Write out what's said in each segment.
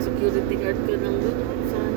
Security guard ka lang doon. Saan?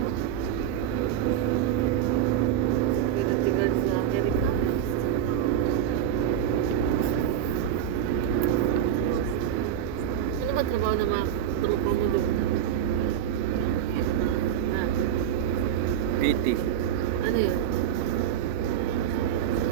Security guard sa Amerika. Ano ba trabaho na mga tropa mo doon? Ah, PT. ano yun?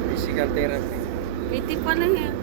Physical therapy. PT pala yan.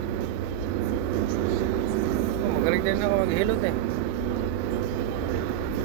Oh, magaling din ako maghilot eh.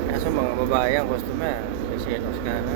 Kaso mga babae ang customer, seselos ka na.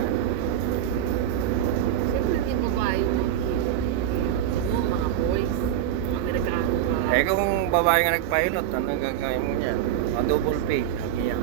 Siyempre hindi babae mo. Ano, mga boys. Mga Amerikano pa. Eh kung babae nga nagpilot, ano gagawin mo niyan? Double pay, sabi niya.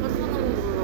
Ba't mo nang ano?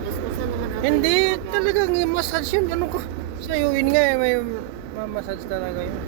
Kapaspasan naman natin. Hindi, yung mga- talagang i-massage yun. Ano ka? Sayuin nga eh, may massage talaga yun.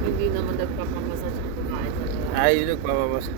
Hindi naman nagpapamassage ang babae sa mga. Ay, yun nagpapamassage.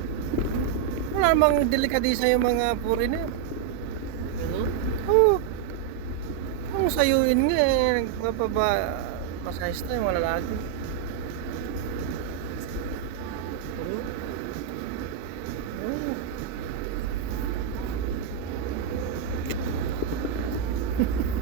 Wala namang delikadisa yung mga foreigner. Ganun? Oo. Ang sayuin nga eh, nagpapamassage tayo mga lalaki. Ganun? Oo.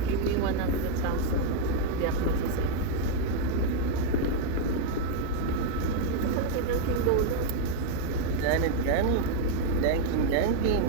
Give me 100,000. Hindi ako magsasaya. Ito pala kay Dunkin' Donuts. Ganit, ganit. Dunking, dunking.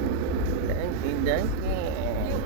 Dunking, dunking.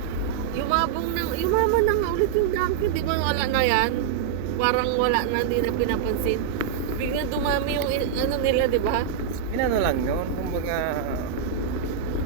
Yumaman na nga ulit yung Dunkin'. Di ba wala na yan? Parang wala na, hindi na pinapansin. Biglang dumami yung ano nila, di ba? Inano lang yun, kumbaga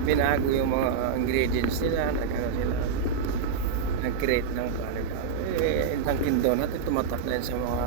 binago yung mga ingredients nila, nag-ano sila, nag-create ng talaga. Dunkin' Donut, tumatak na yun sa mga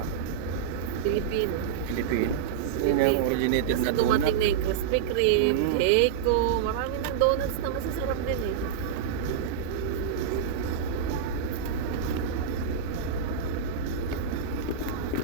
Pilipino. Pilipino. Yun yung originated Kasi na dumating donut. na yung Krispy Kreme, Mm. Keiko, marami ng donuts na masasarap din eh.